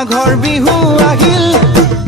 মাঘৰ বিহু আহিল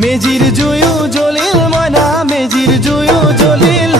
মেজিৰ জুয়ো জ্বলিল মইনা মেজিৰ জুয়ো জ্বলিল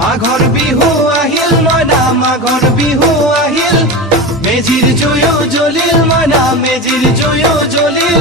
মাঘৰ বিহু আহিল মইনা মাঘৰ বিহু আহিল মেজিৰ জুয়ো জ্বলিল মইনা মেজিৰ জুয়ো জ্বলিল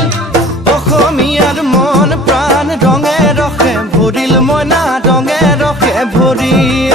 অসমীয়াৰ মন প্ৰাণ ৰঙে ৰসে ভৰিল মইনা ৰঙে ৰসে ভৰিল